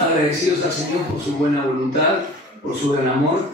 Agradecidos al Señor por su buena voluntad, por su gran amor.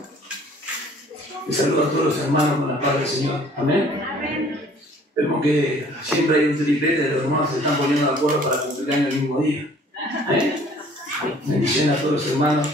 Les saludo a todos los hermanos con la paz del Señor. Amén. Vemos que siempre hay un triplete de los hermanos que se están poniendo de acuerdo para cumplir año el mismo día. Bendiciones a todos los hermanos.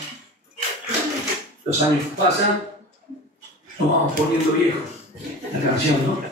Los años pasan, nos vamos poniendo viejos. La canción, ¿no?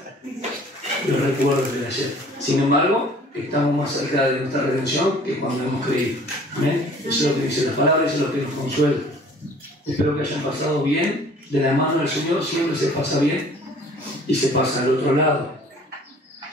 Los recuerdos de ayer. Sin embargo, estamos más cerca de nuestra redención que cuando hemos creído. Amén. Eso es lo que dice la palabra, eso es lo que nos consuela. Espero que hayan pasado bien. De la mano del Señor siempre se pasa bien y se pasa al otro lado.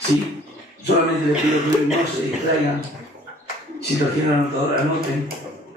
¿Sí? Solamente les pido que hoy no se distraigan. Si trajeron anotador, anoten.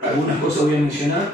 Algunas cosas voy a mencionar,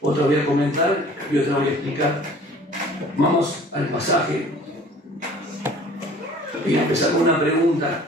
otras voy a comentar y otras voy a explicar. Vamos al pasaje. Voy a empezar con una pregunta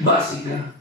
básica.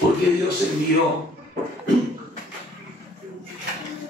¿Por qué Dios envió,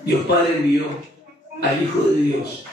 Dios Padre envió al Hijo de Dios,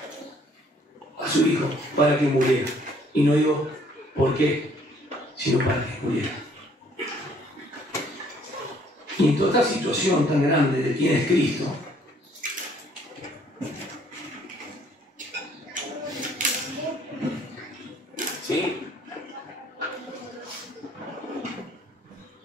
a su Hijo, para que muriera? Y no digo por qué, sino para que muriera. Y en toda esta situación tan grande de quién es Cristo, ¿sí?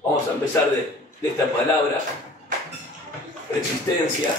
Vamos a empezar de esta palabra, existencia,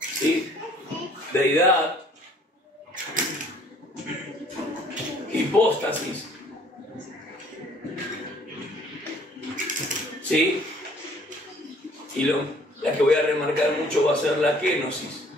¿sí? Deidad, hipóstasis, ¿sí? Y la que voy a remarcar mucho va a ser la kenosis.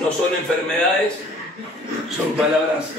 No son enfermedades, son palabras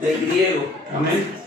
del griego. Amén.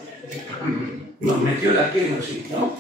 Nos metió la kenosis, ¿no?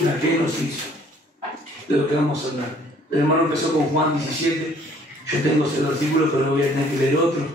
La kenosis, de lo que vamos a hablar. El hermano empezó con Juan 17. Yo tengo ese versículo, pero voy a tener que leer otro.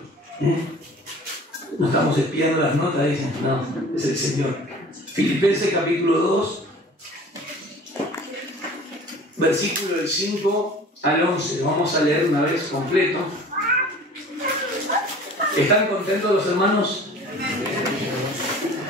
No estamos espiando las notas, dicen. No, es el Señor. Filipenses capítulo 2, versículo del 5 al 11. Vamos a leer una vez completo. ¿Están contentos los hermanos?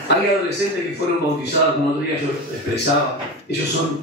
Hay adolescentes que fueron bautizados, como otro día yo expresaba. Ellos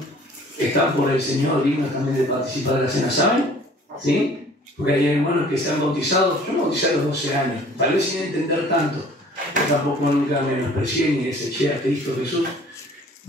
están por el Señor, dignos también de participar de la cena, ¿saben? ¿Sí? Porque hay hermanos que se han bautizado. Yo me bauticé a los 12 años, tal vez sin entender tanto. Yo tampoco nunca menosprecié ni deseché a Cristo Jesús.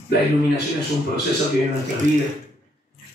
La iluminación es un proceso que viene en nuestras vidas.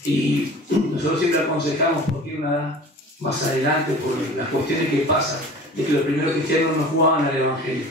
Y nosotros siempre aconsejamos, porque una edad más adelante, por las cuestiones que pasan, de que los primeros cristianos no jugaban al Evangelio.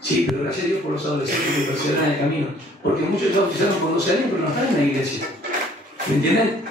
Sí, pero gracias a Dios por los adolescentes que perseveran en el camino. Porque muchos se bautizaron con 12 años, pero no están en la iglesia. ¿Me entienden?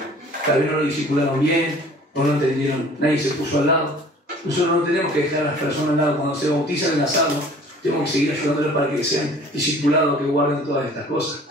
Tal vez no lo discipularon bien, o no entendieron, nadie se puso al lado. Nosotros no tenemos que dejar a las personas al lado. Cuando se bautizan en la salva, tenemos que seguir ayudándoles para que sean discipulados, que guarden todas estas cosas.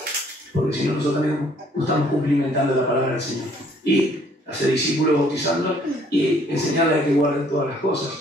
Porque si no, nosotros también no estamos cumplimentando la palabra del Señor. Y hacer discípulos bautizando y enseñarles a que guarden todas las cosas.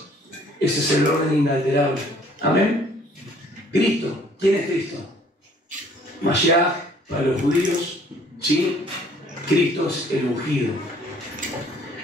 Ese es el orden inalterable. Amén. Cristo. ¿Quién es Cristo? Mashiach para los judíos. ¿Sí? Cristo es el ungido.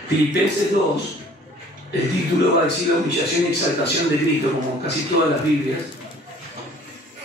Filipenses 2, el título va a decir la humillación y exaltación de Cristo, como casi todas las Biblias.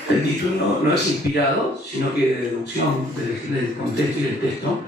El título no es inspirado, sino que de deducción del contexto y del texto.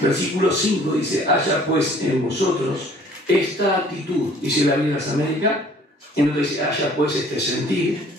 Versículo 5 dice: haya pues en vosotros esta actitud, dice la Biblia de las Américas, y no dice haya pues este sentir.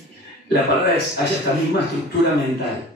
La palabra es haya esta misma estructura mental.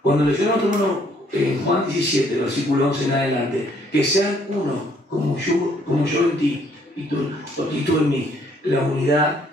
Cuando leyó otro uno en Juan 17, versículo 11 en adelante, que sean uno, como yo en ti y tú en mí, la unidad.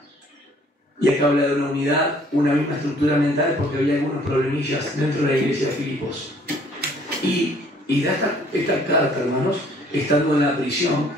Y acá habla de una unidad, una misma estructura mental, porque había algunos problemillas dentro de la iglesia de Filipos. Y da esta carta, hermanos, estando en la prisión.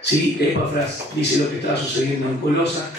¿Sí? Epafras dice lo que estaba sucediendo en Colosa.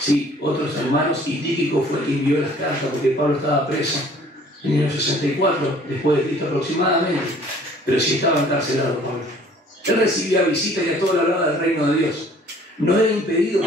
¿Sí? Otros hermanos, y Tíquico fue quien envió las cartas, porque Pablo estaba preso en el año 64, después de Cristo aproximadamente, pero sí estaba encarcelado Pablo. Él recibía visitas y a todo le hablaba del reino de Dios. No era impedido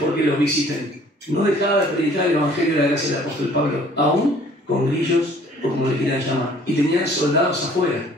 porque los visiten. No dejaba de predicar el Evangelio de la gracia del apóstol Pablo, aún con grillos, o como le quieran llamar. Y tenían soldados afuera,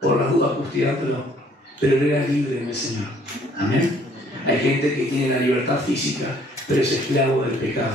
por las dudas custigándolo, pero él era libre en el Señor. Amén. Hay gente que tiene la libertad física, pero es esclavo del pecado.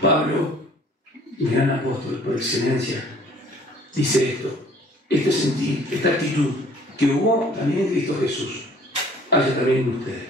Pablo mi gran apóstol por excelencia, dice esto: este sentir, esta actitud que hubo también en Cristo Jesús, haya también en ustedes,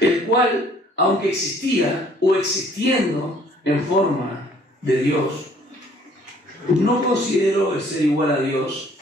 el cual, aunque existía o existiendo en forma de Dios, no consideró el ser igual a Dios,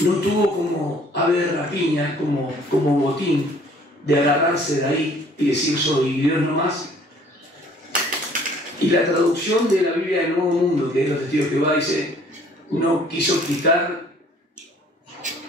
no tuvo como ave de rapiña, como botín, de agarrarse de ahí y decir soy Dios nomás. Y la traducción de la Biblia del Nuevo Mundo, que es los Testigos de Jehová, dice: no quiso quitar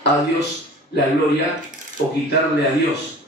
a Dios la gloria o quitarle a Dios,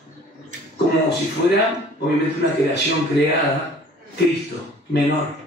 como si fuera obviamente una creación creada, Cristo, menor.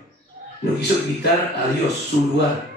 No quiso quitar a Dios su lugar.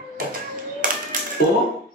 O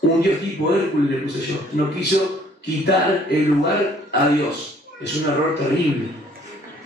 un Dios tipo Hércules le puse yo. No quiso quitar el lugar a Dios. Es un error terrible,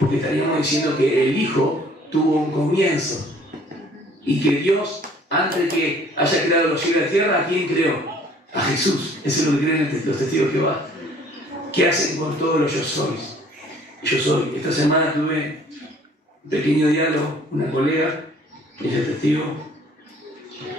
porque estaríamos diciendo que el Hijo tuvo un comienzo y que Dios, antes que haya creado los cielos y la tierra, ¿a quién creó? A Jesús. Eso es lo que creen los testigos de Jehová. ¿Qué hacen con todos los yo sois? Yo soy. Esta semana tuve un pequeño diálogo, una colega, ella es testigo,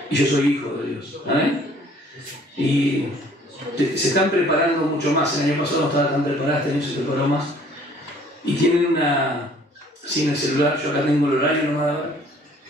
y yo soy hijo de Dios. ¿Amén? Y se están preparando mucho más. El año pasado no estaba tan preparada, este año se preparó más. Y tienen una... sin el celular, yo acá tengo el horario nomás,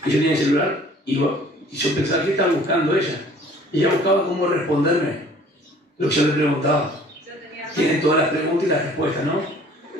y yo tenía el celular y yo pensaba, ¿qué estaba buscando ella? Y ella buscaba cómo responderme lo que yo le preguntaba. Tienen todas las preguntas y las respuestas, ¿no?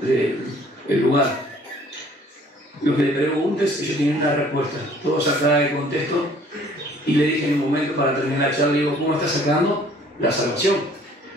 El lugar. Lo que le preguntes, ellos tienen una respuesta. Todo sacada de contexto. Y le dije en un momento, para terminar la charla, le digo, ¿cómo estás sacando la salvación?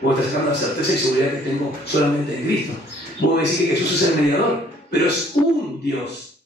Vos estás sacando la certeza y seguridad que tengo solamente en Cristo. Vos me decís que Jesús es el mediador, pero es un Dios.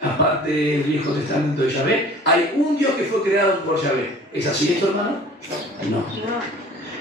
Aparte del Viejo Testamento de Yahvé, hay un Dios que fue creado por Yahvé. ¿Es así esto, hermano? No.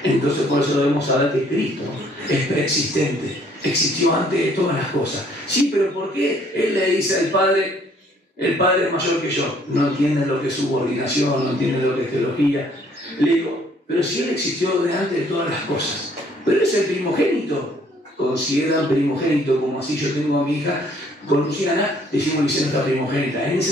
Entonces por eso debemos saber que Cristo es preexistente, existió antes de todas las cosas. Sí, pero ¿por qué Él le dice al Padre, el Padre es mayor que yo? No entiende lo que es subordinación, no entiende lo que es teología. Le digo, pero si Él existió de antes de todas las cosas, pero es el primogénito. Consideran primogénito, como así yo tengo a mi hija con Luciana, decimos Luciana está primogénita. En ese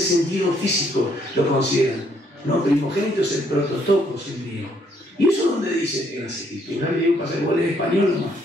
sentido físico lo consideran. No, primogénito es el prototocos en griego. ¿Y eso dónde dice en las escrituras? Le digo, pasa igual en español nomás.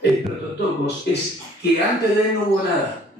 El prototocos es que antes de él no hubo nada,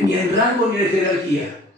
ni en rango ni en jerarquía.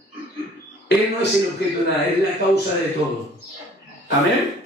Él no es el objeto de nada, es la causa de todo. ¿Amén?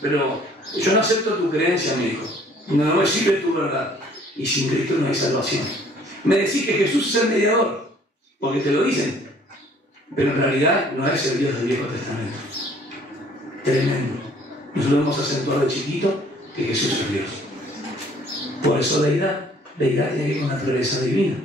Pero yo no acepto tu creencia, me dijo. No me sirve tu verdad. Y sin Cristo no hay salvación. Me decís que Jesús es el mediador, porque te lo dicen. Pero en realidad no es el Dios del Viejo Testamento. Tremendo. Nosotros hemos acentuado de chiquito que Jesús es Dios. Por eso deidad tiene que ver con la naturaleza divina.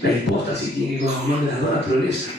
La hipóstasis tiene que ver con la unión de las dos naturalezas.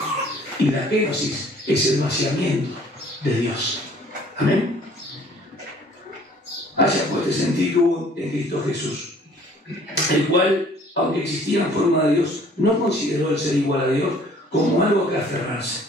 Y la kenosis es el vaciamiento de Dios. Amén. Haya pues este sentido en Cristo Jesús, el cual, aunque existía en forma de Dios, no consideró el ser igual a Dios como algo que aferrarse,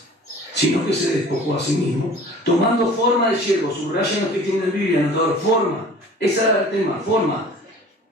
sino que se despojó a sí mismo, tomando forma de siervo. Subrayen los que tienen Biblia, anotador, forma. Ese era el tema, forma.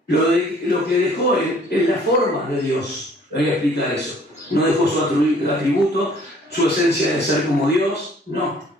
Lo que dejó él es la forma de Dios. Voy a explicar eso. No dejó su atributo, su esencia de ser como Dios, no.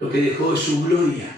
Lo que dejó es su gloria.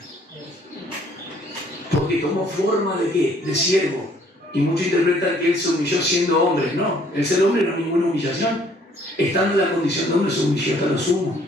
Porque tomó forma de ¿qué? De siervo. Y muchos interpretan que él se humilló siendo hombre. No, el ser hombre no es ninguna humillación. Estando en la condición de hombre se humilló hasta lo sumo,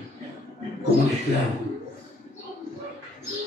como un esclavo.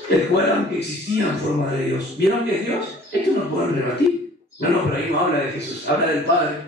El cual, aunque existía en forma de Dios, ¿vieron que es Dios? Esto no lo pueden rebatir. No, pero ahí no habla de Jesús, habla del Padre.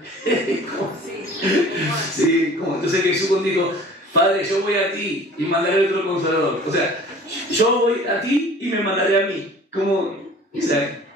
Sí, como entonces Jesús dijo, Padre, yo voy a ti y mandaré otro consolador. O sea, yo voy a ti y me mandaré a mí. Como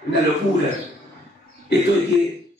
una locura. Esto hay que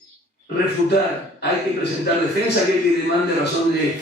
refutar, hay que presentar defensa a aquel que demande razón de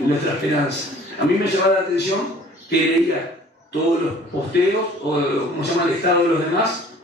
nuestra esperanza. A mí me llamaba la atención que leía todos los posteos, o como se llama el estado de los demás,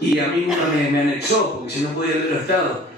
y a mí nunca me anexó, porque si no podía leer el estado.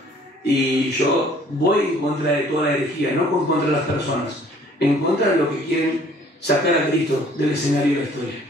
Y yo voy en contra de toda la herejía, no en contra de las personas, en contra de lo que quieren sacar a Cristo del escenario de la historia.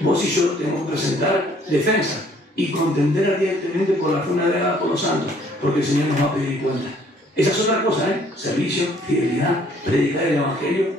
Vos y yo tenemos que presentar defensa y contender ardientemente por la fe agregada por los santos, porque el Señor nos va a pedir cuenta. Esa es otra cosa, ¿eh? Servicio, fidelidad, predicar el Evangelio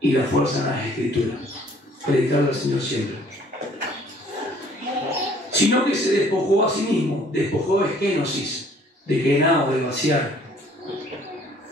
y la fuerza en las Escrituras. Predicar al Señor siempre. Sino que se despojó a sí mismo, despojó de esquenosis, de quenao, de vaciar.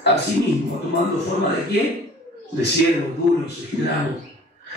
A sí mismo, tomando forma de quién? De siervos, duros, esclavos,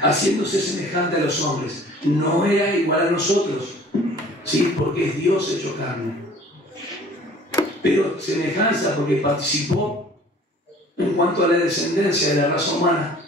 haciéndose semejante a los hombres. No era igual a nosotros, ¿sí? Porque es Dios hecho carne. Pero semejanza porque participó en cuanto a la descendencia de la raza humana,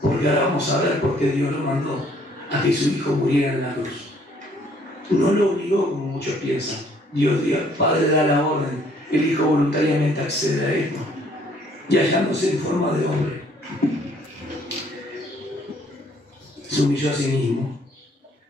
porque ahora vamos a ver por qué Dios lo mandó a que su Hijo muriera en la cruz. No lo obligó como muchos piensan. Dios, Padre da la orden, el Hijo voluntariamente accede a esto, y hallándose en forma de hombre, se humilló a sí mismo,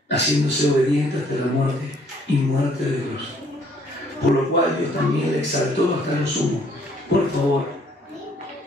haciéndose obediente hasta la muerte y muerte de cruz. Por lo cual Dios también le exaltó hasta lo sumo. Por favor,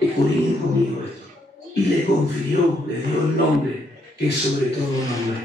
escudriñen conmigo esto. Y le confirió, le dio el nombre que es sobre todo nombre.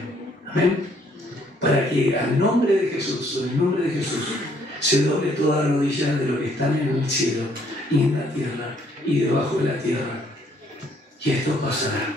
Amén. Para que al nombre de Jesús, o el nombre de Jesús, se doble toda la rodilla de los que están en el cielo y en la tierra y debajo de la tierra. Y esto pasará.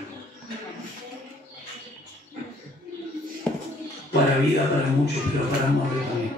Para vida para muchos, pero para muerte también.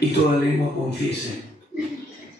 Y toda lengua confiese.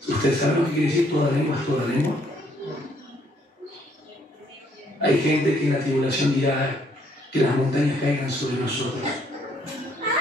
¿Ustedes saben lo que quiere decir toda lengua? ¿Es toda lengua? Hay gente que en la tribulación dirá que las montañas caigan sobre nosotros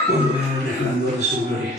cuando vean el resplandor de su gloria.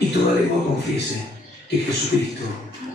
Y toda lengua confiese que Jesucristo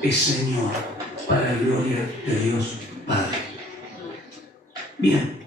es Señor para la gloria de Dios Padre. Bien.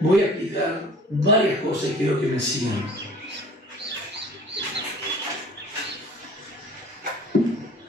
Voy a explicar varias cosas y quiero que me sigan.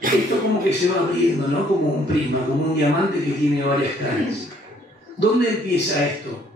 Esto como que se va abriendo, ¿no? Como un prisma, como un diamante que tiene varias caras. ¿Dónde empieza esto?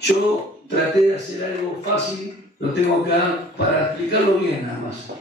Yo traté de hacer algo fácil, lo tengo acá para explicarlo bien nada más.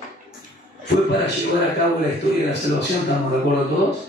Fue para llevar a cabo la historia de la salvación, ¿estamos de acuerdo todos?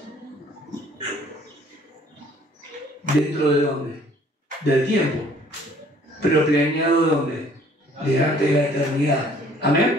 ¿Dentro de dónde? Del tiempo, pero planeado de dónde? Delante de la eternidad. ¿Amén?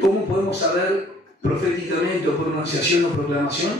¿Cómo podemos saber proféticamente o por pronunciación o proclamación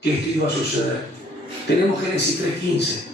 que esto iba a suceder? Tenemos Génesis 3:15.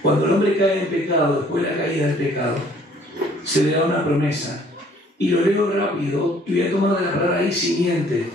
Cuando el hombre cae en pecado, después de la caída del pecado, se le da una promesa. Y lo leo rápido y voy a tomar de la palabra ahí siguiente.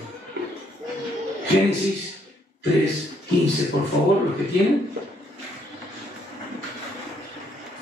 Génesis 3:15, por favor, los que tienen.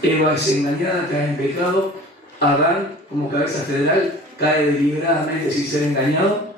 Eva es engañada, cae en pecado. Adán, como cabeza federal, cae deliberadamente sin ser engañado.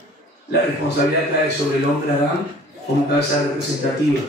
La responsabilidad cae sobre el hombre Adán como cabeza representativa.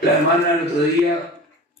La hermana el otro día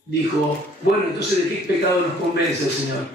dijo, bueno, entonces ¿de qué pecado nos convence el Señor?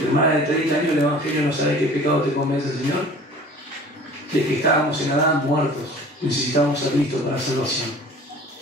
La hermana de 30 años, el Evangelio no sabe qué pecado te convence el Señor. De que estábamos en Adán muertos. Necesitamos a Cristo para la salvación.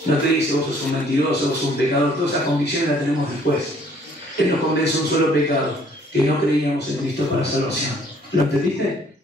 No te dice vos sos un mentiroso, vos sos un pecador, todas esas convicciones las tenemos después. Él nos convence un solo pecado, que no creíamos en Cristo para la salvación. ¿Lo entendiste?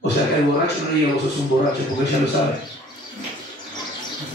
O sea que el borracho no diga vos sos un borracho, porque ella lo sabe.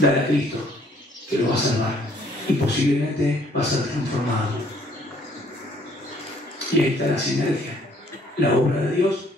Dale a Cristo, que lo va a salvar. Y posiblemente va a ser transformado. Y ahí está la sinergia. La obra de Dios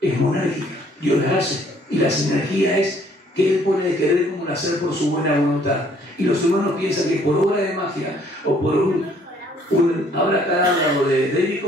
es monárquica. Dios la hace. Y la sinergia es que Él pone el querer como el hacer por su buena voluntad. Y los humanos piensan que por obra de magia o por un abracadabra o de David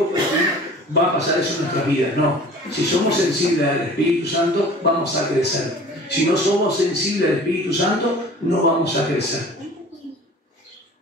va a pasar eso en nuestras vidas. No. Si somos sensibles al Espíritu Santo, vamos a crecer. Si no somos sensibles al Espíritu Santo, no vamos a crecer.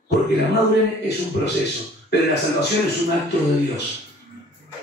Porque la madurez es un proceso, pero la salvación es un acto de Dios.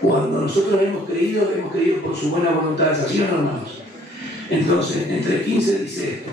Cuando nosotros hemos creído por su buena voluntad. ¿Es así o no, hermanos? Entonces, entre 15 dice esto.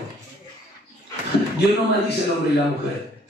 Dios no maldice al hombre y la mujer.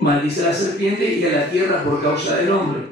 Maldice a la serpiente y a la tierra por causa del hombre.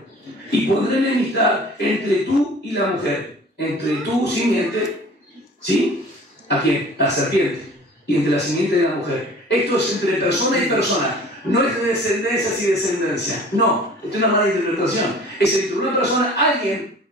Y pondré enemistad entre tú y la mujer. Entre tu simiente, ¿sí? ¿A quién? A la serpiente. Y entre la simiente de la mujer. Esto es entre persona y persona. No es de descendencias y descendencia. No, esto es una mala interpretación. Es entre una persona, alguien,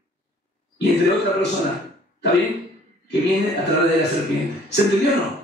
y entre otra persona. ¿Está bien? Que viene a través de la serpiente. ¿Se entendió o no?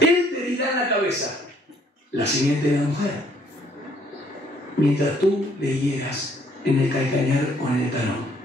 Él te dirá en la cabeza, la simiente de la mujer, mientras tú le hieras en el calcañar o en el talón.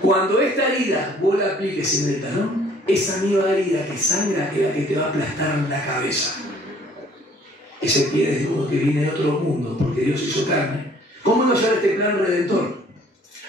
Cuando esta herida vos la apliques en el talón, esa misma herida que sangra es la que te va a aplastar la cabeza. Ese pie desnudo que viene de otro mundo, porque Dios hizo carne. ¿Cómo iba a llevar este plan redentor?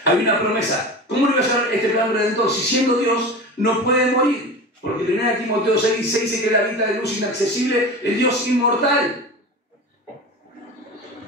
Hay una promesa. ¿Cómo no iba a llevar este plan redentor? Si siendo Dios no puede morir. Porque 1 Timoteo 6:16 dice que la vida de luz inaccesible, el Dios inmortal.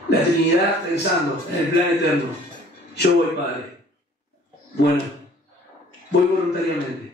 La Trinidad pensando en el plan eterno. Yo voy, Padre. Bueno, voy voluntariamente.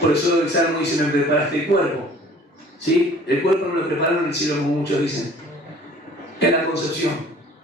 Por eso el Salmo dice, me preparaste el cuerpo. ¿Sí? El cuerpo no lo prepararon en el cielo, como muchos dicen. En la concepción.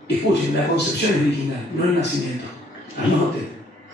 Escuchen, la concepción es virginal, no el nacimiento. Anoten.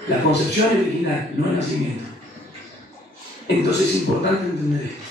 La concepción es virginal, no el nacimiento. Entonces es importante entender esto.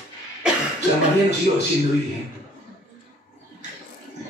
O sea, María no siguió siendo virgen.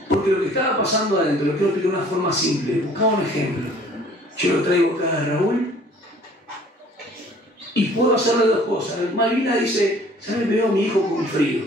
Porque lo que estaba pasando adentro, lo quiero explicar de una forma simple. Buscaba un ejemplo. Yo lo traigo acá a Raúl y puedo hacerle dos cosas. Malvina dice, ¿sabes? Veo a mi hijo con frío.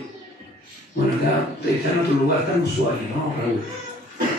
Bueno, acá está en otro lugar, está en Ushuaia, ¿no, Raúl?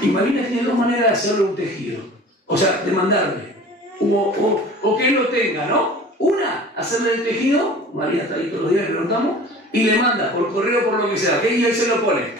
Y Malvina tiene dos maneras de hacerle un tejido. O sea, de mandarle. O que él lo tenga, ¿no? Una, hacerle el tejido, María está ahí todos los días, le preguntamos, y le manda por correo, por lo que sea, ¿okay? Y él se lo pone.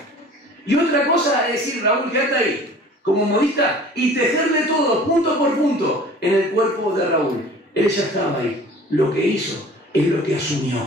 Y otra cosa es decir, Raúl, quédate ahí, como modista, y tejerle todo, punto por punto, en el cuerpo de Raúl. Él ya estaba ahí. Lo que hizo es lo que asumió.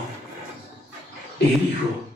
El hijo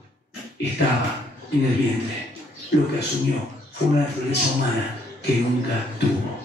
estaba en el vientre. Lo que asumió fue una naturaleza humana que nunca tuvo.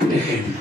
Un ejemplo.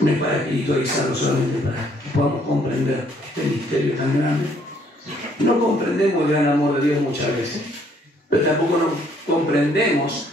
No es para espiritualizarlo, solamente para que podamos comprender este misterio tan grande. No comprendemos el gran amor de Dios muchas veces, pero tampoco no comprendemos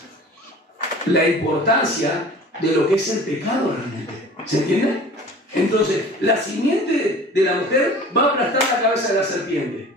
la importancia de lo que es el pecado realmente. ¿Se entiende? Entonces, la simiente de la mujer va a aplastar la cabeza de la serpiente.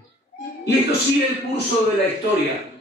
Y esto sigue el curso de la historia.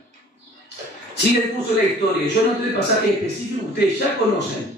Sigue el curso de la historia. Yo noté el pasaje específico que ustedes ya conocen.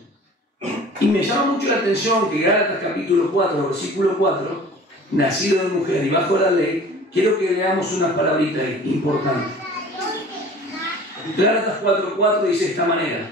Y me llama mucho la atención que Gálatas capítulo 4, versículo 4, nacido de mujer y bajo la ley, quiero que leamos unas palabritas importantes. Gálatas 4:4 dice de esta manera.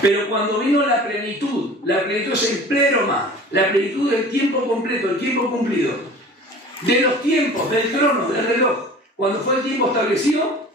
Pero cuando vino la plenitud es el pleroma, la plenitud del tiempo completo, el tiempo cumplido, de los tiempos, del crono, del reloj, cuando fue el tiempo establecido,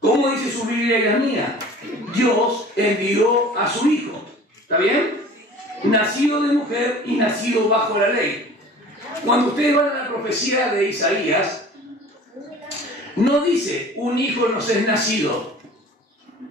¿cómo dice su Biblia y la mía? Dios envió a su Hijo, ¿está bien? Nacido de mujer y nacido bajo la ley. Cuando ustedes van a la profecía de Isaías, no dice un hijo nos es nacido,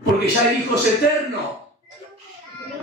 porque ya el hijo es eterno.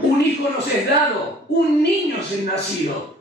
Un hijo nos es dado, un niño es nacido.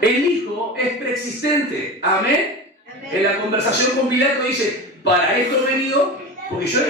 El hijo es preexistente. ¿Amén? En la conversación con Pilato dice, para esto he venido, porque yo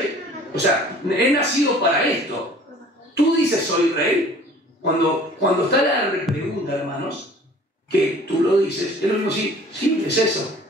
he nacido para esto. Tú dices soy rey. Cuando está la pregunta, hermanos, que tú lo dices, es lo mismo decir, sí, es eso.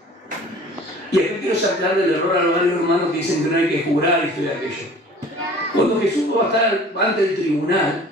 Y aquí quiero sacar del error a los varios hermanos que dicen que no hay que jurar esto y aquello. Cuando Jesús va a estar ante el tribunal,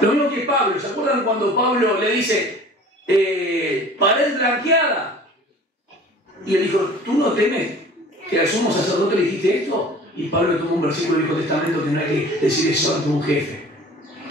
lo mismo que Pablo, ¿se acuerdan cuando Pablo le dice, pared blanqueada? Y él dijo, ¿tú no temes que al sumo sacerdote le dijiste esto? Y Pablo tomó un versículo del Viejo Testamento que no hay que decir eso ante un jefe,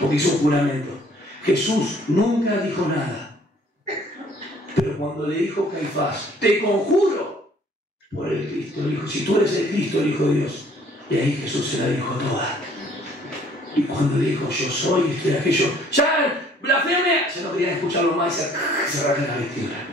porque hizo un juramento. Jesús nunca dijo nada. Pero cuando le dijo Caifás, te conjuro por el Cristo, dijo, si tú eres el Cristo, el Hijo de Dios. Y ahí Jesús se la dijo toda. Y cuando dijo, yo soy esto y aquello, ¡ya! ¡Blasfemia! Se no querían escucharlo más y se arrancan la vestidura.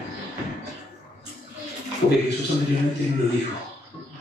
Porque Jesús anteriormente no lo dijo.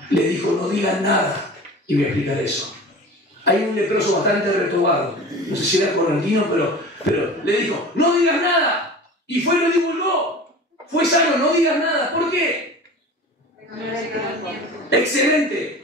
Le dijo, no digan nada. Y voy a explicar eso. Hay un leproso bastante retobado. No sé si era correntino, pero le dijo, no digas nada. Y fue y lo divulgó. Fue sano, no digas nada. ¿Por qué? Excelente.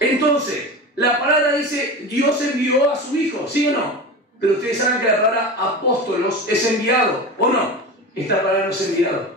Entonces, la palabra dice, Dios envió a su Hijo, ¿sí o no? Pero ustedes saben que la palabra apóstolos es enviado, ¿o no? Esta palabra no es enviado.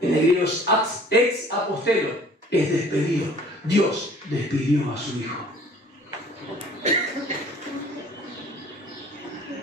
En el griego es ex apostelo, es despedido. Dios despidió a su Hijo.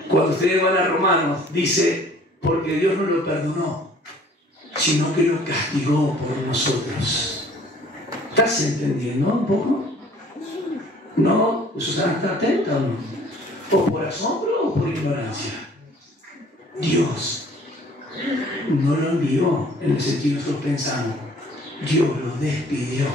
Cuando ustedes van a Romanos, dice, porque Dios no lo perdonó, sino que lo castigó por nosotros. ¿Estás entendiendo un poco? No, ¿Susana está atenta o no? ¿O por asombro o por ignorancia? Dios no lo envió en el sentido que nosotros pensamos. Dios lo despidió.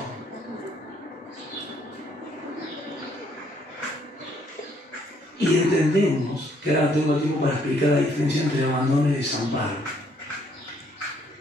Y entendemos que ahora no tengo tiempo para explicar la diferencia entre abandono y desamparo.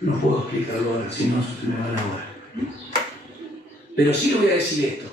No puedo explicarlo ahora, si no se me va la hora. Pero sí le voy a decir esto.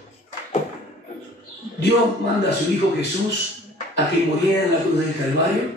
Dios manda a su Hijo Jesús a que muriera en la cruz del Calvario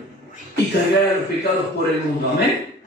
y cargara los pecados por el mundo. ¿Amén?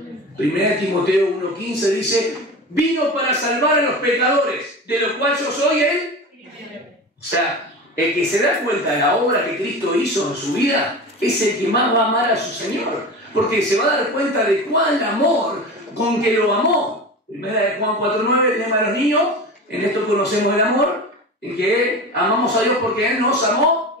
1 Timoteo 1:15 dice, vino para salvar a los pecadores, de lo cual yo soy él. O sea, el que se da cuenta de la obra que Cristo hizo en su vida es el que más va a amar a su Señor, porque se va a dar cuenta de cuál amor con que lo amó. 1 Juan 4:9, el lema de los niños, en esto conocemos el amor, en que amamos a Dios porque Él nos amó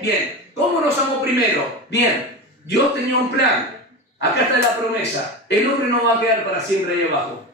bien. ¿Cómo nos amó primero? Bien, Dios tenía un plan. Acá está la promesa. El hombre no va a quedar para siempre ahí abajo.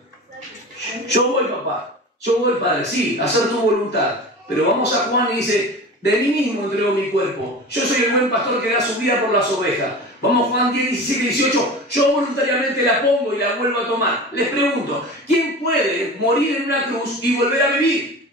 Yo voy, papá. Yo voy, padre. Sí, a hacer tu voluntad. Pero vamos a Juan y dice, de mí mismo entrego mi cuerpo. Yo soy el buen pastor que da su vida por las ovejas. Vamos Juan 10, 17, 18. Yo voluntariamente la pongo y la vuelvo a tomar. Les pregunto, ¿quién puede morir en una cruz y volver a vivir?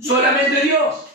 Solamente Dios.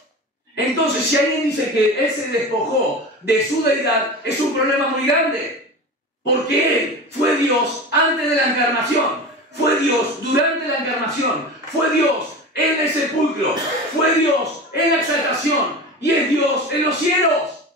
Entonces, si alguien dice que Él se despojó de su deidad, es un problema muy grande. Porque Él fue Dios antes de la encarnación, fue Dios durante la encarnación, fue Dios en el sepulcro, fue Dios en la exaltación y es Dios en los cielos.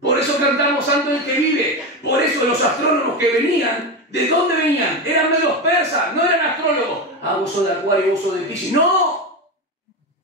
Por eso cantamos Santo el que vive. Por eso los astrólogos que venían, ¿de dónde venían? Eran medios persas, no eran astrólogos. Ah, vos sos de Acuario, vos sos de Piscis. ¡No!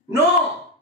¡No!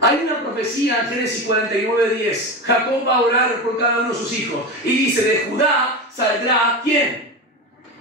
Hay una profecía en Génesis 49:10. Jacob va a orar por cada uno de sus hijos. Y dice, de Judá saldrá, ¿quién?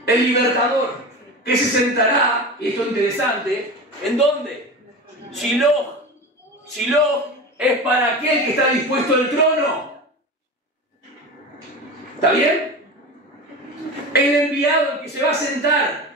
El libertador, que se sentará, y esto es interesante, ¿en dónde? Shiloh. Shiloh es para aquel que está dispuesto al trono. ¿Está bien? El enviado, el que se va a sentar.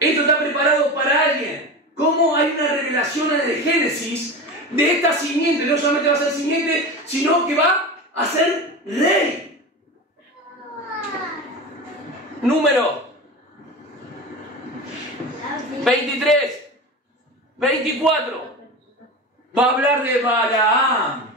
Esto está preparado para alguien. ¿Cómo hay una revelación en el Génesis de esta simiente? No solamente va a ser simiente, sino que va a ser rey. Número 23, 24. Va a hablar de Balaam.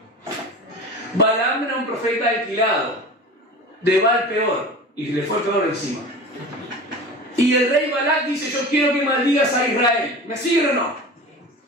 Balaam era un profeta alquilado. De Baal peor. Y le fue peor encima. Y el rey Balac dice, yo quiero que maldigas a Israel. ¿Me siguen o no?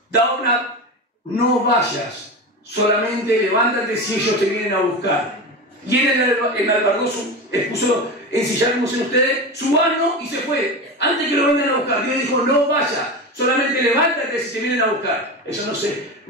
Da una... No vayas. Solamente levántate si ellos te vienen a buscar. Y él enalbardó puso ensillaron en ustedes su asno y se fue. Antes que lo vengan a buscar. Dios dijo, no vayas. Solamente levántate si te vienen a buscar. Eso no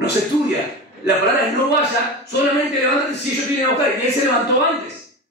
se estudia. La palabra es no vaya, solamente levántate si ellos te vienen a buscar. Y él se levantó antes.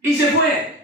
Y se fue.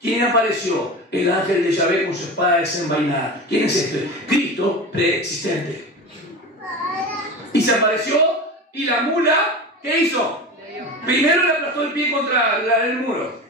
¿Quién apareció? El ángel de Yahvé con su espada desenvainada. ¿Quién es este? Cristo preexistente. Y se apareció y la mula, ¿qué hizo? Primero le aplastó el pie contra el muro.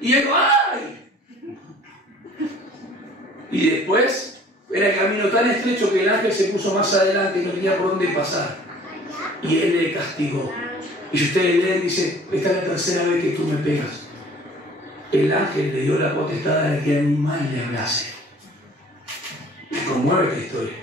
Y dijo, ¡ay! Y después era el camino tan estrecho que el ángel se puso más adelante y no tenía por dónde pasar. Y él le castigó. Y si ustedes leen, dice, esta es la tercera vez que tú me pegas. El ángel le dio la potestad de que animal le hablase. Me conmueve esta historia.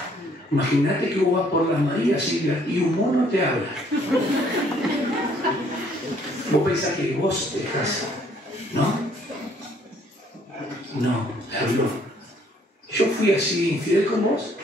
Imagínate que vos vas por las Marías y un mono te habla. Vos pensás que vos te estás, ¿no? No, te habló. Yo fui así infiel con vos.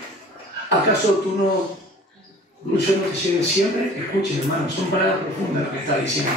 ¿Acaso tú yo no te llevé siempre? Escuchen, hermano, son palabras profundas lo que está diciendo.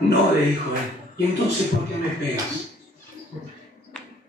No, le dijo él. ¿Y entonces por qué me pegas?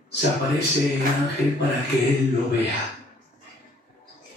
Se aparece el ángel para que él lo vea.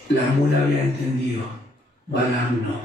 La mula había entendido, Balaam no.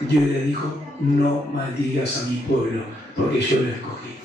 Dios le dijo, no maldigas a mi pueblo, porque yo lo escogí.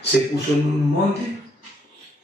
Se puso en un monte,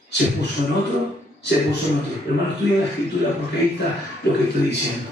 se puso en otro, se puso en otro. Pero hermano, estudia la escritura porque ahí está lo que estoy diciendo.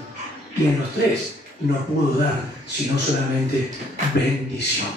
Y en los tres no pudo dar, sino solamente bendición.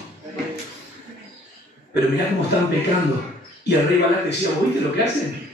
Pero mirá cómo están pecando. Y el rey Balac decía, ¿viste lo que hacen?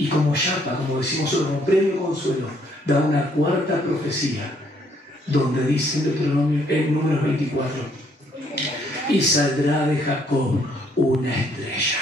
Y como yapa, como decimos nosotros, como premio consuelo, da una cuarta profecía, donde dice en Números 24, y saldrá de Jacob una estrella.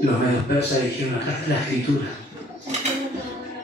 Los medios persas dijeron, acá está la escritura,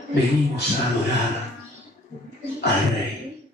venimos a adorar al rey.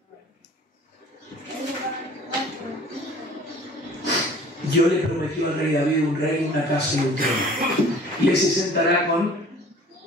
Dios le prometió al rey David un reino, una casa y un trono, y él se sentará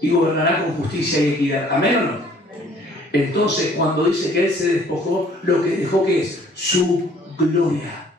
y gobernará con justicia y equidad. ¿Amén o no? Entonces, cuando dice que él se despojó, lo que dejó que es su gloria.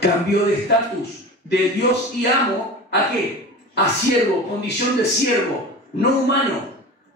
Cambió de estatus, de Dios y amo, ¿a qué? A siervo, condición de siervo, no humano.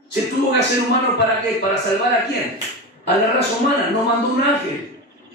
Se tuvo que hacer humano ¿para qué? ¿Para salvar a quién? A la raza humana, no mandó un ángel.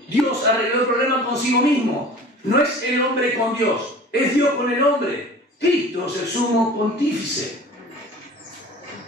Dios arregló el problema consigo mismo. No es el hombre con Dios, es Dios con el hombre. Cristo es el sumo pontífice.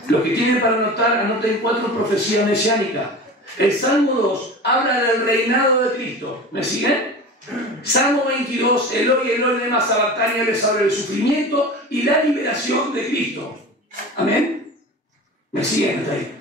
Lo que tienen para anotar, anoten 4 profecías mesiánicas. El Salmo 2 habla del reinado de Cristo. ¿Me siguen? Salmo 22, Eloi, Eloi, lema sabactani, habla sobre el sufrimiento y la liberación de Cristo. ¿Amén? ¿Me siguen hasta ahí?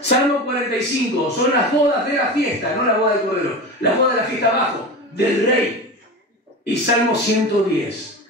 Salmo 45, son las bodas de la fiesta, no la boda del Cordero, las bodas de la fiesta abajo, del Rey. Y Salmo 110,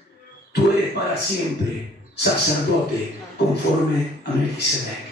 tú eres para siempre sacerdote conforme a Melquisedec.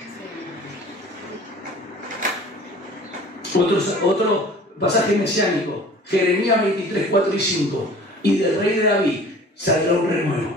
Otro pasaje mesiánico, Jeremías 23, 4 y 5, y del rey de David saldrá un renuevo.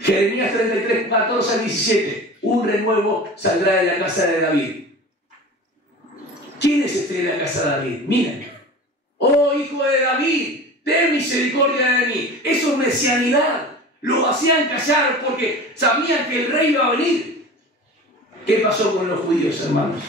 Jeremías 33, 14 al 17, un renuevo saldrá de la casa de David. ¿Quién es este de la casa de David? Miren, oh hijo de David, ten misericordia de mí. Eso es mesianidad. Lo hacían callar porque sabían que el rey iba a venir. ¿Qué pasó con los judíos, hermanos?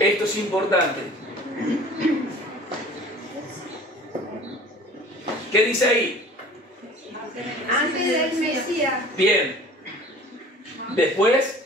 Esto es importante. ¿Qué dice ahí? Antes del Mesías. Bien. Después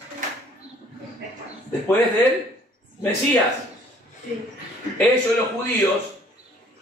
del Mesías. Sí. Ellos, los judíos,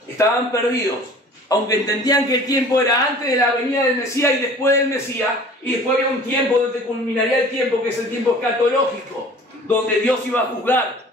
estaban perdidos. Aunque entendían que el tiempo era antes de la venida del Mesías y después del Mesías, y después había un tiempo donde culminaría el tiempo, que es el tiempo escatológico, donde Dios iba a juzgar.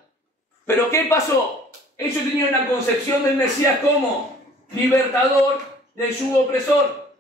Pero ¿qué pasó? Ellos tenían una concepción del Mesías como libertador del yugo opresor.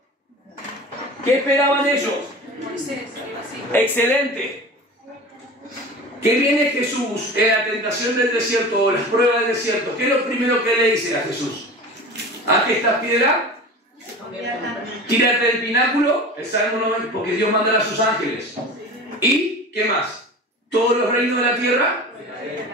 ¿Qué esperaban ellos? Excelente. Que viene Jesús en la tentación del desierto o las pruebas del desierto. ¿Qué es lo primero que le dice a Jesús? ¿A qué esta piedra? Tírate del pináculo, el Salmo 90, porque Dios mandará a sus ángeles. ¿Y qué más? ¿Todos los reinos de la tierra?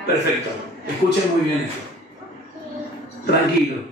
Perfecto. Escuchen muy bien esto. Tranquilo.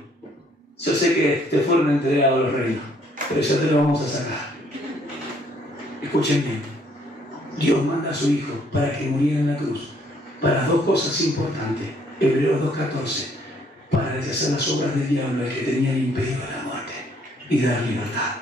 Yo sé que te fueron entregados los reinos, pero ya te lo vamos a sacar. Escuchen bien. Dios manda a su Hijo para que muriera en la cruz. Para 2 cosas importantes. Hebreos 2:14. Para deshacer las obras del diablo, el que tenía el imperio de la muerte y dar libertad.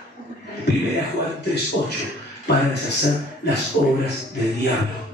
1 Juan 3:8. Para deshacer las obras del diablo.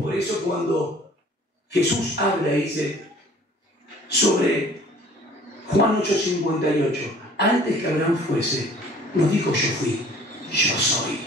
Por eso cuando Jesús habla y dice sobre Juan 8:58, antes que Abraham fuese, nos dijo yo fui, yo soy.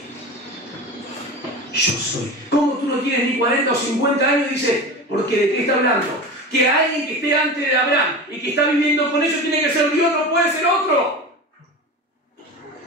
Yo soy. ¿Cómo tú no tienes ni 40 o 50 años? Dice, porque ¿de qué está hablando? Que alguien que esté antes de Abraham y que está viviendo con ellos tiene que ser Dios, no puede ser otro.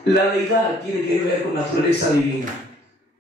La deidad tiene que ver con la naturaleza divina.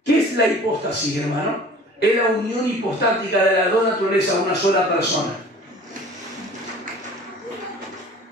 ¿Qué es la hipóstasis, hermano? Es la unión hipostática de las 2 naturalezas a una sola persona.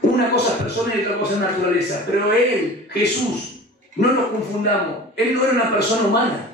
Una cosa es persona y otra cosa es naturaleza. Pero Él, Jesús, no nos confundamos, Él no era una persona humana.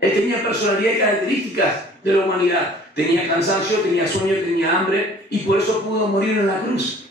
Él tenía personalidad y características de la humanidad. Tenía cansancio, tenía sueño, tenía hambre y por eso pudo morir en la cruz.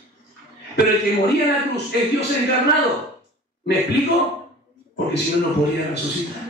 Pero el que moría en la cruz es Dios encarnado. ¿Me explico? Porque si no, no podría resucitar.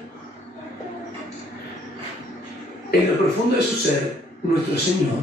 En lo profundo de su ser, nuestro Señor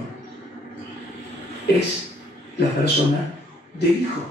es la persona del Hijo.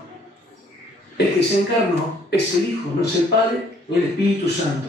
El que se encarnó es el Hijo, no es el Padre ni el Espíritu Santo.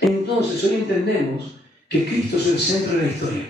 Entonces hoy entendemos que Cristo es el centro de la historia.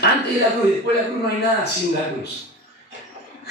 Antes de la cruz y después de la cruz no hay nada sin la cruz.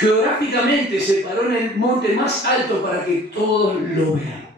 geográficamente se paró en el monte más alto para que todos lo vean.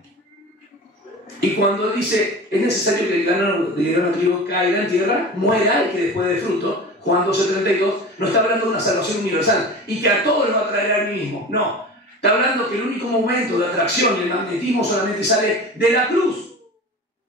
Y cuando dice, es necesario que el grano de trigo caiga en tierra, muera y que después dé fruto, Juan 12:32, no está hablando de una salvación universal y que a todos los va a traer a mí mismo. No, está hablando que el único momento de atracción y el magnetismo solamente sale de la cruz,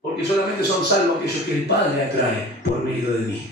porque solamente son salvos aquellos que el Padre atrae por medio de mí.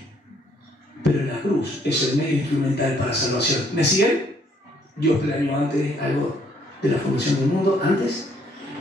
Pero la cruz es el medio instrumental para salvación. ¿Me siguen? Dios planeó antes algo de la fundación del mundo, antes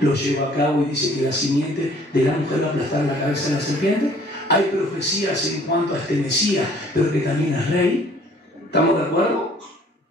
lo lleva a cabo y dice que la simiente de la mujer va a aplastar la cabeza de la serpiente. Hay profecías en cuanto a este Mesías, pero que también es rey. ¿Estamos de acuerdo?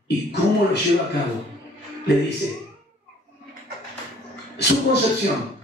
¿Y cómo lo lleva a cabo? Le dice, su concepción,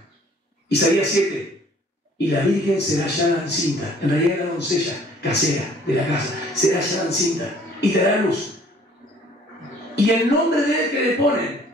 Isaías 7, y la Virgen será hallada encinta, en realidad la doncella casera de la casa, será hallada encinta y dará luz. Y el nombre de él que le ponen,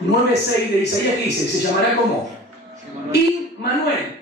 9:6 de Isaías, que dice, se llamará como Immanuel.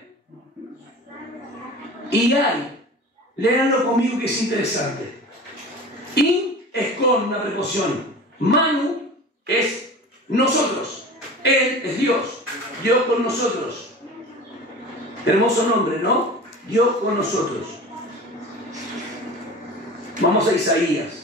Y hay, léanlo conmigo que es interesante. In es con una preposición, Manu es nosotros, Él es Dios, Dios con nosotros. Hermoso nombre, ¿no? Dios con nosotros. Vamos a Isaías.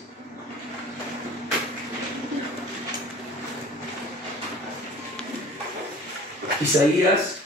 Isaías,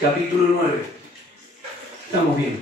capítulo 9. Estamos bien.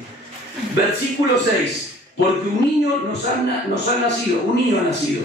Versículo 6. Porque un niño nos ha nacido, un niño ha nacido,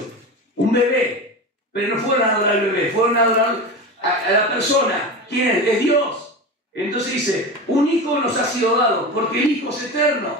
un bebé. Pero no fueron a adorar al bebé, fueron a adorar a la persona. ¿Quién es? Es Dios. Entonces dice, un hijo nos ha sido dado, porque el hijo es eterno.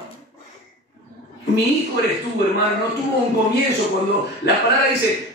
Mi hijo eres tú, hermano. No tuvo un comienzo cuando la palabra dice,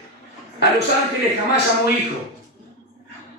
a los ángeles jamás llamó hijo.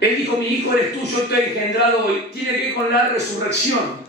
Él dijo, mi hijo eres tú, yo te he engendrado hoy. Tiene que ver con la resurrección.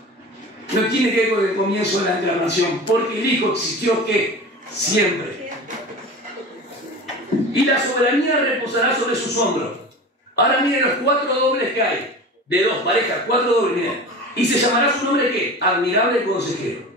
No tiene que ver con el comienzo de la encarnación. Porque el hijo existió, ¿qué? Siempre. Y la soberanía reposará sobre sus hombros. Ahora miren los 4 dobles que hay. De 2 parejas, 4 dobles, miren. Y se llamará su nombre, ¿qué? Admirable consejero.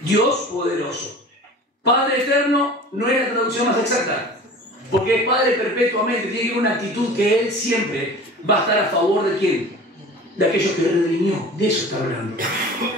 Dios poderoso. Padre eterno no es la traducción más exacta. Porque es Padre perpetuamente. Tiene que tener una actitud que Él siempre va a estar a favor de ¿quién? De aquellos que redimió. De eso está hablando.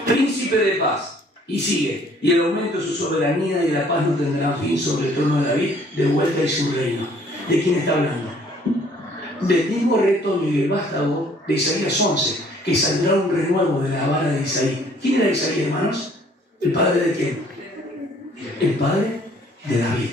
Príncipe de paz. Y sigue. Y el aumento de su soberanía y de la paz no tendrá fin sobre el trono de David, de vuelta en su reino. ¿De quién está hablando? Del mismo retoño y el vástago de Isaías 11, que saldrá un renuevo de la vara de Isaías. ¿Quién era Isaías, hermanos? ¿El padre de quién? El padre de David.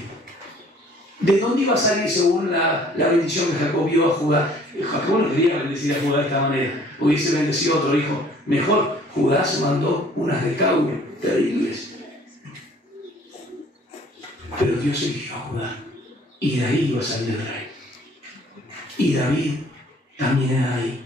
¿De dónde iba a salir según la bendición que Jacob vio a Judá? Jacob no quería bendecir a Judá de esta manera. Hubiese bendecido a otro hijo. Mejor, Judá se mandó unas de caule terribles. Pero Dios eligió a Judá. Y de ahí iba a salir el rey. Y David también era ahí.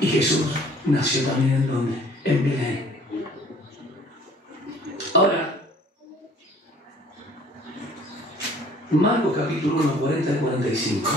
Y Jesús nació también ¿en dónde? En Belén. Ahora, Marcos capítulo 1, 40 y 45.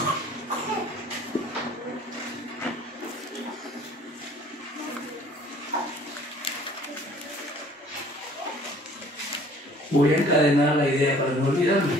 Voy a encadenar la idea para no olvidarme.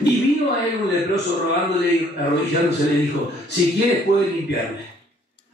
Y vino a él un leproso rogándole y arrodillándose le dijo, si quieres puedes limpiarme.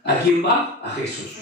¿A quién va? A Jesús.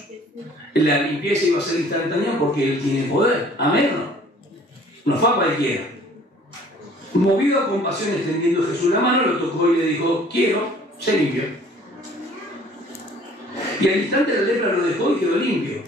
La limpieza iba a ser instantánea porque Él tiene poder. Amén, ¿no? No fue a cualquiera. Movido a compasión, extendiendo Jesús la mano, lo tocó y le dijo, quiero, se limpió. Y al instante la lepra lo dejó y quedó limpio.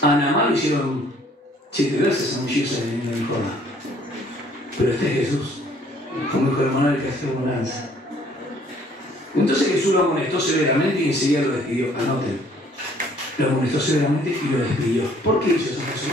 A Naamán le hicieron 7 veces zambullirse en el Jordán. Pero este es Jesús, como dijo el hermano del castigo con lanza. Entonces Jesús lo amonestó severamente y enseguida lo despidió. Anoten. Lo amonestó severamente y lo despidió. ¿Por qué hizo eso Jesús?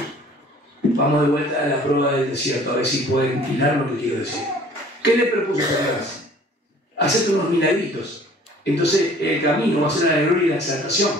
Vamos de vuelta a la prueba del desierto, a ver si pueden hilar lo que quiero decir. ¿Qué le propuso Satanás? Hacerte unos milagritos. Entonces el camino va a ser la gloria y la exaltación.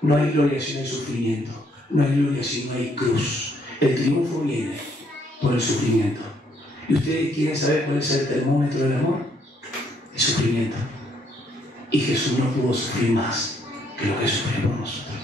No hay gloria si no hay sufrimiento. No hay gloria si no hay cruz. El triunfo viene por el sufrimiento. ¿Y ustedes quieren saber cuál es el termómetro del amor? El sufrimiento. Y Jesús no pudo sufrir más que lo que sufrió por nosotros.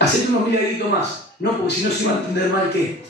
Hacete unos milagritos más. No, porque si no se iba a entender mal ¿qué?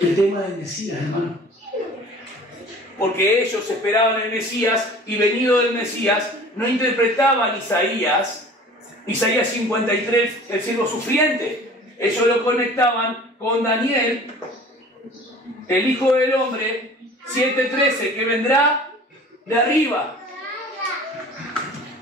el tema del Mesías, hermano. Porque ellos esperaban el Mesías y venido del Mesías no interpretaban Isaías 53, el siervo sufriente. Ellos lo conectaban con Daniel, el Hijo del Hombre, 7:13, que vendrá de arriba.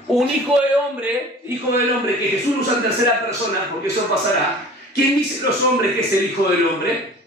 Un hijo del hombre, que Jesús usa en tercera persona, porque eso pasará. ¿Quién dice los hombres que es el Hijo del Hombre?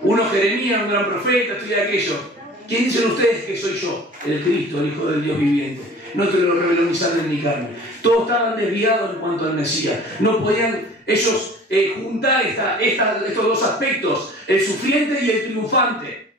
Uno Jeremías, un gran profeta, esto y aquello. ¿Quién dicen ustedes que soy yo? El Cristo, el Hijo del Dios viviente. No te lo reveló ni sangre ni carne. Todos estaban desviados en cuanto al Mesías. No podían ellos juntar estos dos aspectos, el sufriente y el triunfante.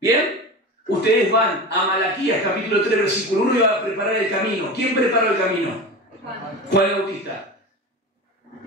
¿Bien? Ustedes van a Malaquías, capítulo 3, versículo 1, y van a preparar el camino. ¿Quién preparó el camino? Juan el Bautista.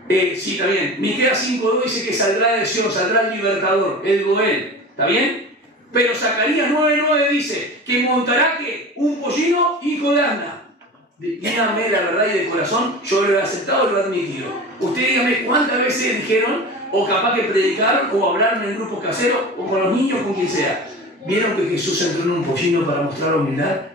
Sí, está bien. Miqueas 5:2 dice que saldrá de Sion, saldrá el libertador, el Goel. ¿Está bien? Pero Zacarías 9:9 dice que montará ¿qué? Un pollino hijo de asna. Dígame la verdad y de corazón, yo lo he aceptado y lo he admitido. Usted dígame cuántas veces dijeron, o capaz que predicaron, o hablaron en grupos caseros, o con los niños, con quien sea. ¿Vieron que Jesús entró en un pollino para mostrar humildad?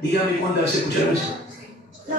Dígame cuántas veces escucharon eso.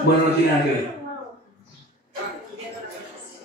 Bueno, no tiene nada que ver.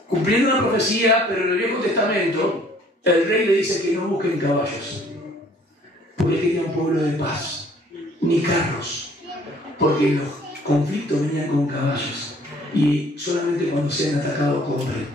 Cumpliendo una profecía, pero en el Viejo Testamento, el rey le dice que no busquen caballos. Porque él quería un pueblo de paz, ni carros. Porque los conflictos venían con caballos. Y solamente cuando sean atacados compren.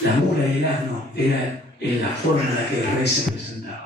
La mula y el asno era en la forma en la que el rey se presentaba.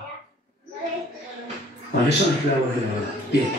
Bueno, son esclavos de la verdad. Bien.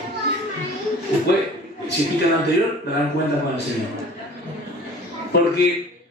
Después, si explican lo anterior, darán cuenta con el Señor. Porque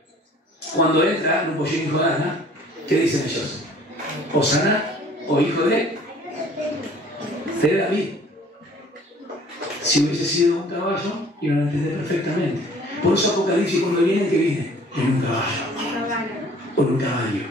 cuando entra en un pollino hijo de asna, ¿qué dicen ellos? Hosanna, o hijo de David. Si hubiese sido un caballo, iban a entender perfectamente. Por eso Apocalipsis, cuando viene, ¿qué viene? En un caballo. O en un caballo.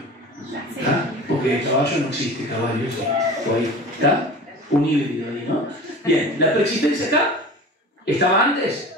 ¿Está? Porque el caballo no existe, caballo, eso. O ahí. ¿Está? Un híbrido ahí, ¿no? Bien, la preexistencia acá estaba antes.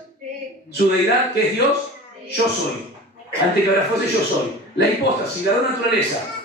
Su deidad, que es Dios, yo soy. Antes que ahora fuese, yo soy. La hipóstasis, la dos naturaleza.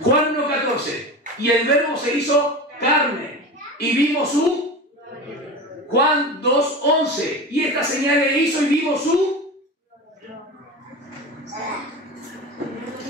Juan 1:14. Y el verbo se hizo carne. Y vimos su. Juan 2:11. Y esta señal le hizo y vimos su.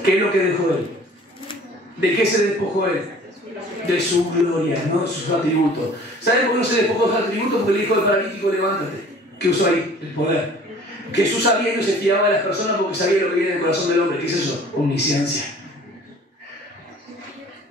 ¿Qué es lo que dejó él? ¿De qué se despojó él? De su gloria, no de sus atributos. ¿Saben por qué no se despojó de sus atributos? Porque le dijo al paralítico, levántate. ¿Qué usó ahí? El poder. Jesús sabía y no se fiaba de las personas porque sabía lo que viene en el corazón del hombre. ¿Qué es eso? Omnisciencia.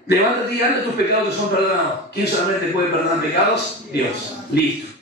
Levántate y anda, tus pecados te son perdonados. ¿Quién solamente puede perdonar pecados? Dios. Listo.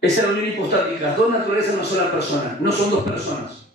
Esa es la unión hipostática. Dos naturalezas en una sola persona. No son dos personas.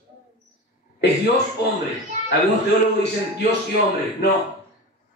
Es Dios, hombre. Algunos teólogos dicen Dios y hombre. No.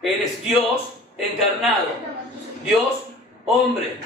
Él es Dios encarnado. Dios, hombre.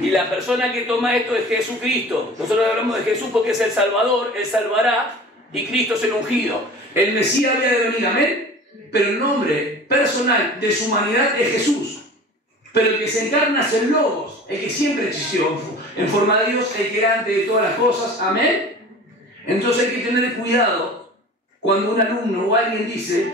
Y la persona que toma esto es Jesucristo. Nosotros hablamos de Jesús porque es el Salvador, Él salvará, y Cristo es el ungido. El Mesías había de venir, amén. Pero el nombre personal de su humanidad es Jesús. Pero el que se encarna es el Logos, el que siempre existió en forma de Dios, el que era antes de todas las cosas, amén. Entonces hay que tener cuidado cuando un alumno o alguien dice,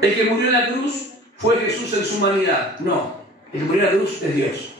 el que murió en la cruz fue Jesús en su humanidad. No, el que murió en la cruz es Dios.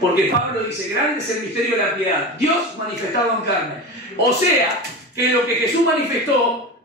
Porque Pablo dice, grande es el misterio de la piedad, Dios manifestado en carne. O sea, que lo que Jesús manifestó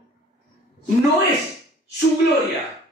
no es su gloria.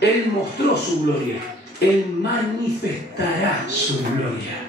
Él mostró su gloria. Él manifestará su gloria.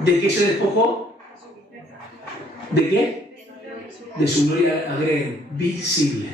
¿De qué se despojó? ¿De qué? De su gloria, agreguen, visible.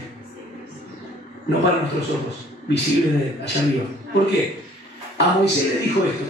No para nuestros ojos, visible de allá arriba. ¿Por qué? A Moisés le dijo esto,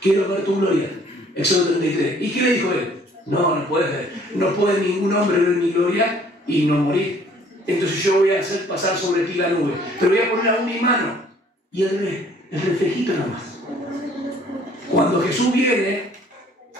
quiero ver tu gloria. Éxodo 33. ¿Y qué le dijo él? No, no puedes ver. No puede ningún hombre ver mi gloria y no morir. Entonces yo voy a hacer pasar sobre ti la nube. Pero voy a poner aún mi mano. Y el reflejito nada más. Cuando Jesús viene,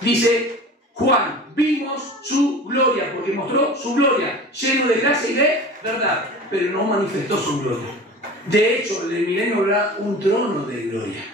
dice, Juan, vimos su gloria, porque mostró su gloria, lleno de gracia y de verdad, pero no manifestó su gloria. De hecho, en el milenio habrá un trono de gloria.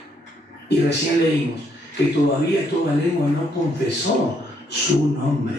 Y recién leímos que todavía toda lengua no confesó su nombre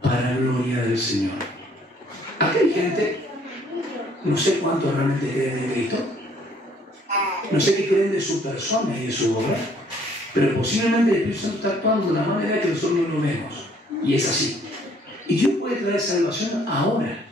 para gloria del Señor. Acá hay gente, no sé cuántos realmente creen en Cristo, no sé qué creen de su persona y de su obra, pero posiblemente el Espíritu Santo está actuando de una manera que nosotros no lo vemos. Y es así. Y Dios puede traer salvación ahora.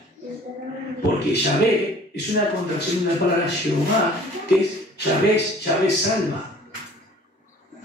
Porque Yahvé es una contracción de una palabra Jehová, que es Yahvé salva.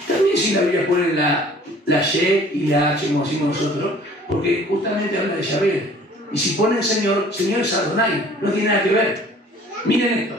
También si la Biblia pone la Y y la H, como decimos nosotros, porque justamente habla de Yahvé. Y si ponen Señor es Adonai, no tiene nada que ver. Miren esto.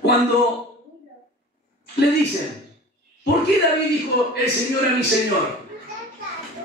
Cuando le dicen, ¿por qué David dijo el Señor a mi Señor?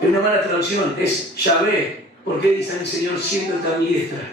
Es una mala traducción, es Yahvé. ¿Por qué dice a mi Señor, siéntate a mi diestra?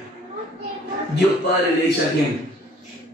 Dios Padre le dice a quién?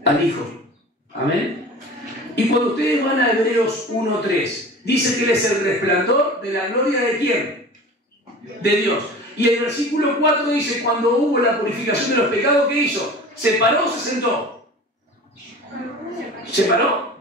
Al Hijo. Amén. Y cuando ustedes van a Hebreos 1:3, dice que Él es el resplandor de la gloria de quién? De Dios. Y el versículo 4 dice, cuando hubo la purificación de los pecados, ¿qué hizo? ¿Se paró o se sentó? ¿Se paró?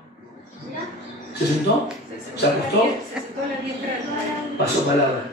¿Se sentó? ¿Se acostó? Pasó palabra.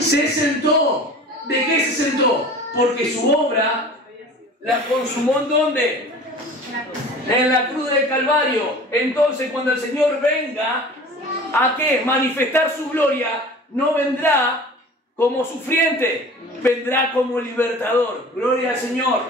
Se sentó. ¿De qué se sentó? Porque su obra la consumó ¿en dónde? En la cruz del Calvario. Entonces cuando el Señor venga, ¿a qué? Manifestar su gloria, no vendrá como sufriente, vendrá como libertador. Gloria al Señor.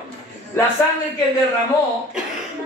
La sangre que Él derramó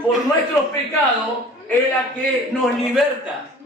por nuestros pecados es la que nos liberta.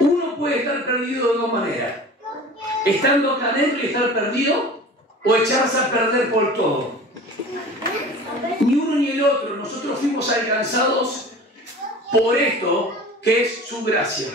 Uno puede estar perdido de dos maneras: estando acá adentro y estar perdido, o echarse a perder por todo. Ni uno ni el otro. Nosotros fuimos alcanzados por esto que es su gracia.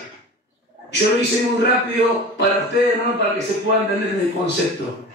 Yo lo hice muy rápido para ustedes, hermanos, para que se puedan entender el concepto.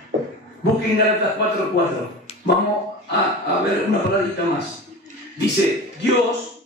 Busquen Gálatas 4:4. Vamos a ver una palabrita más. Dice, Dios,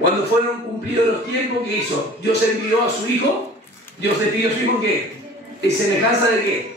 cuando fueron cumplidos los tiempos, ¿qué hizo? Dios envió a su Hijo. Dios despidió a su Hijo, ¿qué? ¿En semejanza de qué?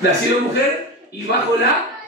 Nacido mujer y bajo la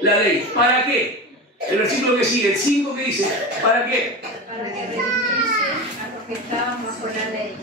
ley. ¿Para qué? El versículo que sigue, el 5, que dice, ¿para qué? Para que beneficie a los que estaban bajo la ley.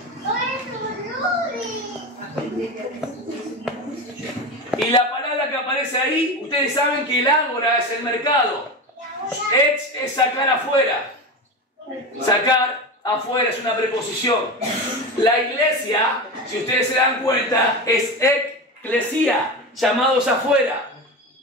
Y la palabra que aparece ahí, ustedes saben que el ágora es el mercado. Es sacar afuera. Sacar afuera es una preposición. La iglesia, si ustedes se dan cuenta, es eclesia, llamados afuera.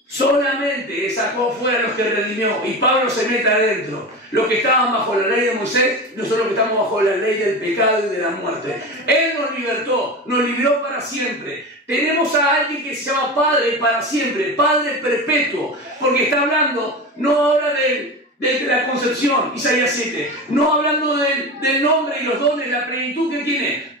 Solamente sacó fuera a los que redimió. Y Pablo se mete adentro. Los que estaban bajo la ley de Moisés, nosotros los que estamos bajo la ley del pecado y de la muerte. Él nos libertó, nos libró para siempre. Tenemos a alguien que se llama Padre para siempre, Padre perpetuo, porque está hablando no ahora de la concepción, Isaías 7, no hablando del nombre y los dones, la plenitud que tiene.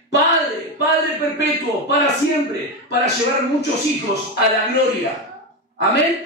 Padre perpetuo, para siempre, para llevar muchos hijos a la gloria. Amén.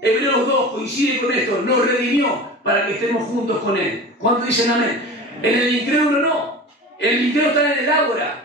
Hebreos 2 coincide con esto, nos redimió para que estemos juntos con Él. ¿Cuántos dicen amén? En el incrédulo no, el incrédulo está en el ágora.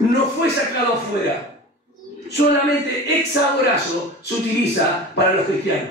No fue sacado afuera. Solamente exagorazo se utiliza para los cristianos,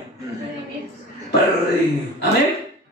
para los redimidos. Amén.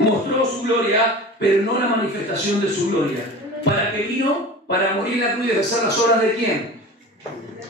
Mostró su gloria, pero no la manifestación de su gloria. ¿Para qué vino? Para morir en la cruz y hacer las obras de ¿quién?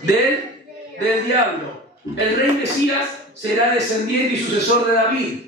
Del diablo. El rey Mesías será descendiente y sucesor de David.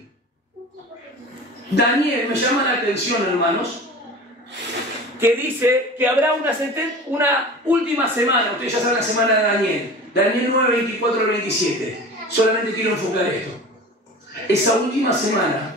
Daniel, me llama la atención, hermanos, que dice que habrá una última semana. Ustedes ya saben la semana de Daniel. Daniel 9, 24 al 27. Solamente quiero enfocar esto. Esa última semana,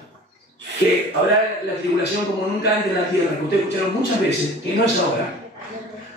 que habrá la tribulación como nunca antes en la tierra, que ustedes escucharon muchas veces, que no es ahora.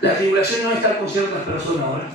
La tribulación no es estar con ciertas personas ahora.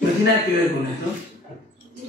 No tiene nada que ver con esto.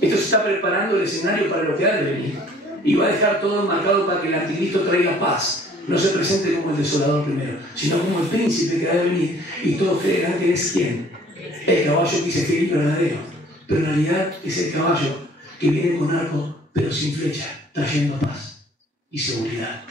Esto se está preparando el escenario para lo que ha de venir. Y va a dejar todo marcado para que el anticristo traiga paz. No se presente como el desolador primero, sino como el príncipe que ha de venir. Y todos creerán que es ¿quién? El caballo que dice fiel y verdadero. Pero en realidad es el caballo que viene con arco, pero sin flecha, trayendo paz y seguridad.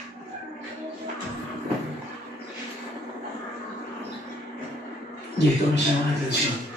Y esto me llama la atención.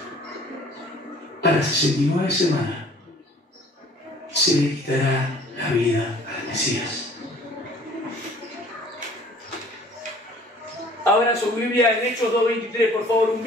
A las 69 semanas se le quitará la vida al Mesías. Abran su Biblia en Hechos 2:23, por favor,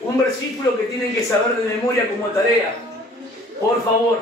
un versículo que tienen que saber de memoria como tarea. Por favor.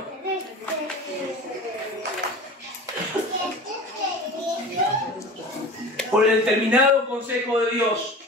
Por el determinado consejo de Dios.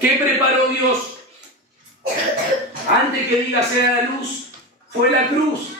¿Qué preparó Dios? Antes que diga sea la luz, fue la cruz.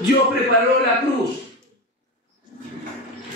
Dios preparó la cruz.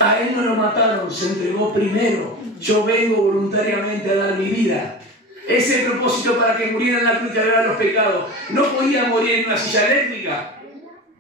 A él no lo mataron, se entregó primero. Yo vengo voluntariamente a dar mi vida. Ese propósito para que muriera en la cruz y cargara los pecados. No podía morir en una silla eléctrica,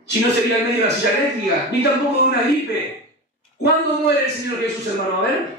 si no sería en medio de la silla eléctrica, ni tampoco de una gripe. ¿Cuándo muere el Señor Jesús, hermano? A ver.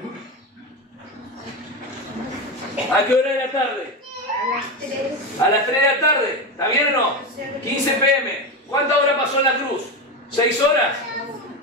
¿A qué hora de la tarde? A las 3. A las 3 de la tarde. ¿Está bien o no? 15 p.m. ¿Cuántas horas pasó en la cruz? ¿6 horas?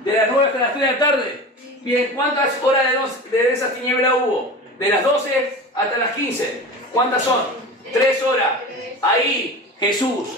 ¿De las 9 hasta las 3 de la tarde? Bien, ¿cuántas horas de esas tinieblas hubo? De las 12 hasta las 15. ¿Cuántas son? 3 horas. Ahí Jesús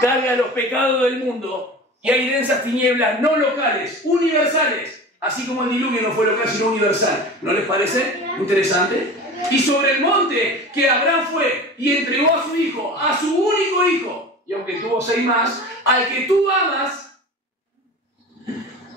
carga los pecados del mundo y hay densas tinieblas no locales, universales. Así como el diluvio no fue local sino universal. ¿No les parece interesante? Y sobre el monte que Abraham fue y entregó a su hijo, a su único hijo, y aunque tuvo 6 más, al que tú amas,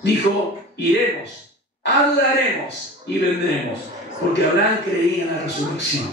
dijo, iremos, adoraremos y vendremos. Porque Abraham creía en la resurrección.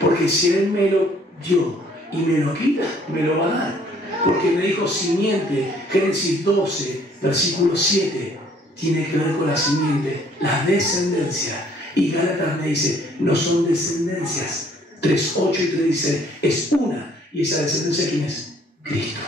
Porque si Él me lo dio y me lo quita, me lo va a dar. Porque me dijo simiente, Génesis 12, versículo 7, tiene que ver con la simiente, la descendencia. Y Gálatas me dice, no son descendencias. 3:8 y 3 dice, es una. ¿Y esa descendencia quién es? Cristo.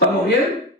¿Vamos bien?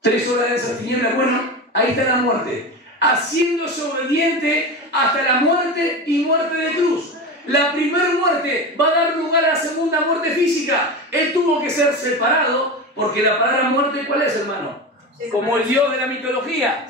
3 horas de esa tiniebla, bueno, ahí está la muerte. Haciéndose obediente hasta la muerte y muerte de cruz. La primera muerte va a dar lugar a la segunda muerte física. Él tuvo que ser separado, porque la palabra muerte, ¿cuál es, hermano? Como el dios de la mitología.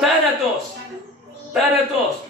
Tánatos. Tánatos.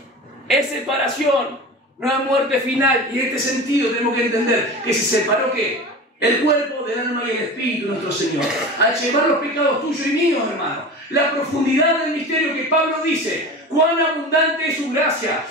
Es separación, no es muerte final. Y en este sentido tenemos que entender que se separó ¿qué? El cuerpo del alma y el espíritu de nuestro Señor. Al llevar los pecados tuyos y míos, hermano. La profundidad del misterio que Pablo dice, cuán abundante es su gracia.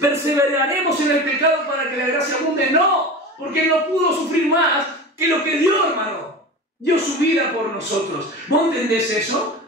¿Perseveraremos en el pecado para que la gracia abunde? No, porque Él no pudo sufrir más que lo que dio, hermano. Dio su vida por nosotros. ¿Vos entendés eso?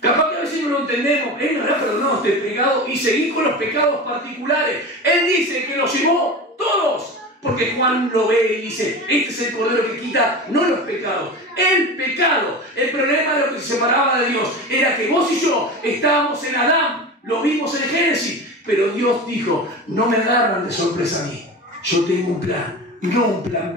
Capaz que a veces no lo entendemos. Él nos hará perdonado este pecado y seguir con los pecados particulares. Él dice que los llevó todos. Porque Juan lo ve y dice, este es el Cordero que quita, no los pecados, el pecado. El problema de lo que se separaba de Dios era que vos y yo estábamos en Adán, lo vimos en Génesis, pero Dios dijo, no me agarran de sorpresa a mí, yo tengo un plan. No un plan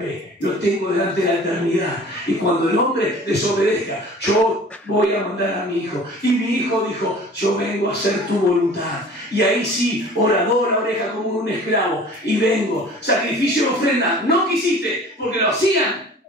B, lo tengo delante de la eternidad. Y cuando el hombre desobedezca, yo voy a mandar a mi hijo. Y mi hijo dijo, yo vengo a hacer tu voluntad. Y ahí sí, orador la oreja como un esclavo. Y vengo, sacrificio de ofrenda. No quisiste, porque lo hacían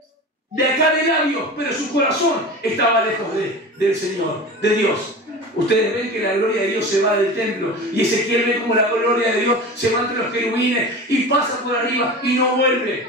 de acá de labios, pero su corazón estaba lejos del Señor, de Dios. Ustedes ven que la gloria de Dios se va del templo y Ezequiel ve como la gloria de Dios se va entre los querubines y pasa por arriba y no vuelve.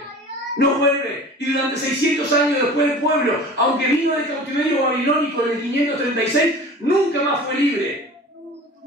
No vuelve. Y durante 600 años después el pueblo, aunque vino del cautiverio babilónico en el 536, nunca más fue libre.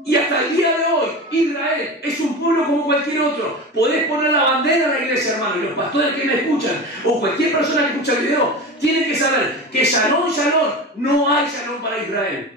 Y hasta el día de hoy, Israel es un pueblo como cualquier otro. Podés poner la bandera en la iglesia, hermano, y los pastores que me escuchan, o cualquier persona que escucha el video, tienen que saber que shalom, shalom, no hay shalom para Israel.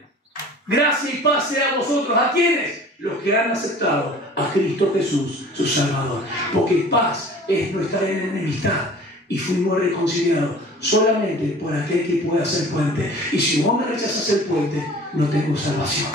Gracia y paz sea a vosotros. ¿A quiénes? Los que han aceptado a Cristo Jesús, su Salvador. Porque paz es no estar en enemistad. Y fuimos reconciliados solamente por aquel que puede hacer puente. Y si vos me rechazas el puente, no tengo salvación.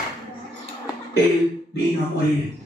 Él vino a morir.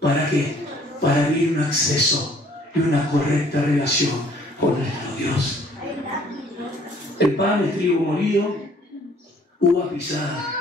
¿Para qué? Para abrir un acceso y una correcta relación con nuestro Dios. El pan es trigo molido, uva pisada.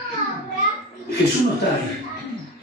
Jesús no está ahí.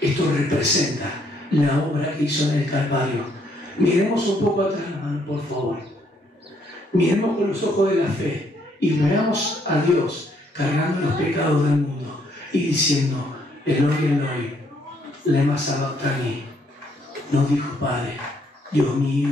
Esto representa la obra que hizo en el Calvario. Miremos un poco atrás, hermano, por favor. Miremos con los ojos de la fe y veamos a Dios cargando los pecados del mundo y diciendo, Eloi, lema sabactani. Nos dijo, Padre, Dios mío,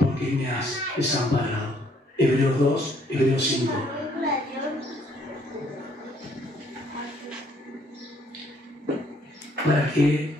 ¿por qué me has desamparado? Hebreos 2, Hebreos 5. ¿Para qué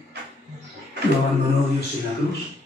Lo abandonó Dios en la cruz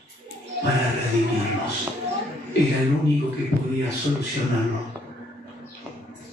para redimirnos. Era el único que podía solucionarlo.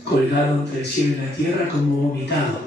Colgado entre el cielo y la tierra como vomitado.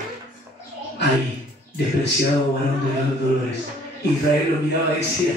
Ahí, despreciado varón de grandes dolores. Israel lo miraba y decía,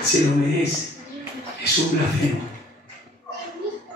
se lo merece. Es un blasfemo.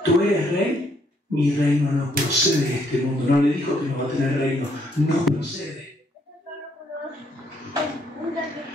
Tú eres rey, mi reino no procede de este mundo. No le dijo que no va a tener reino, no procede.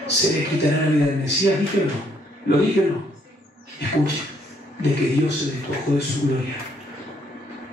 ¿Se le quitará la vida del Mesías? ¿Dije o no? ¿Lo dije o no? Escucha, de que Dios se despojó de su gloria.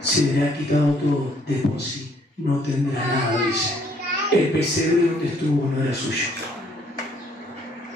Se le ha quitado todo de por sí, no tendrá nada, dice. El pesebre donde estuvo no era suyo.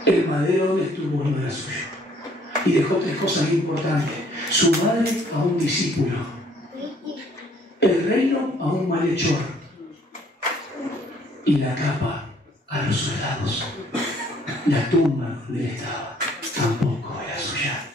El madero donde estuvo no era suyo. Y dejó tres cosas importantes. Su madre a un discípulo. El reino a un malhechor. Y la capa a los soldados. La tumba donde él estaba tampoco era suya.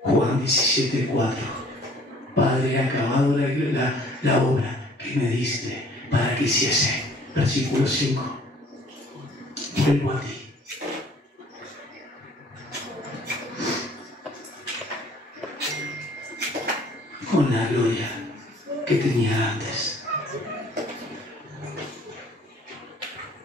Juan 17:4. Padre, he acabado la obra que me diste para que hiciese. Versículo 5. Vuelvo a ti. Con la gloria que tenía antes.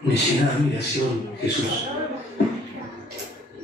Me llena de admiración, Jesús.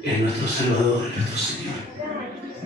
Es nuestro Salvador, es nuestro Señor.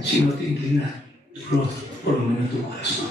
Si no te inclinas tu rostro, por lo menos tu corazón.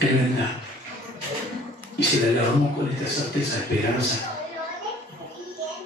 Él vendrá. Y si le alabamos con esta certeza, esperanza,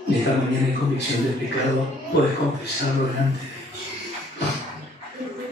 en esta mañana en convicción del pecado, puedes confesarlo delante de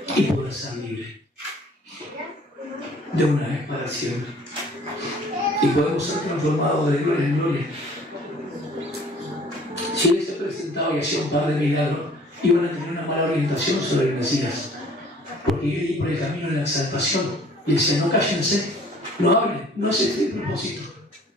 Dios. Y puedes ser libre. De una vez para siempre. Y podemos ser transformados de gloria en gloria. Si él se presentaba y hacía un par de milagros, iban a tener una mala orientación sobre el Mesías. Porque iba a ir por el camino de la exaltación. Y decía, no cállense, no hablen, no es este el propósito.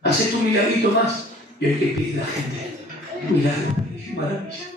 Haced un milagrito más. Y hoy que pide la gente, milagro, maravilla.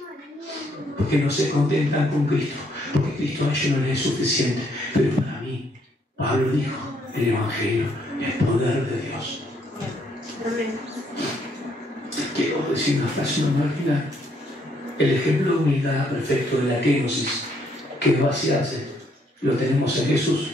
Porque no se contentan con Cristo. Porque Cristo a ellos no les es suficiente. Pero para mí, Pablo dijo, el Evangelio es poder de Dios. Quiero decir una frase normal final. El ejemplo de humildad perfecto de la kenosis, que es vaciarse, lo tenemos en Jesús.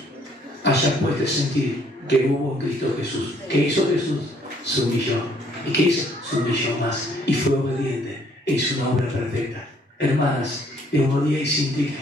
Haya pues de sentir que hubo en Cristo Jesús. ¿Qué hizo Jesús? Se humilló. ¿Y qué hizo? Se humilló más. Y fue obediente. E hizo una obra perfecta. Hermanas, Euodia y Sintique,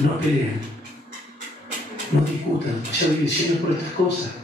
no peleen. No discutan. Haya divisiones por estas cosas.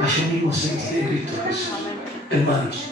Haya mismo sentir de Cristo Jesús. Hermanos,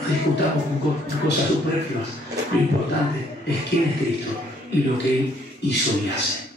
no discutamos con cosas superfluas. Lo importante es quién es Cristo y lo que Él hizo y hace.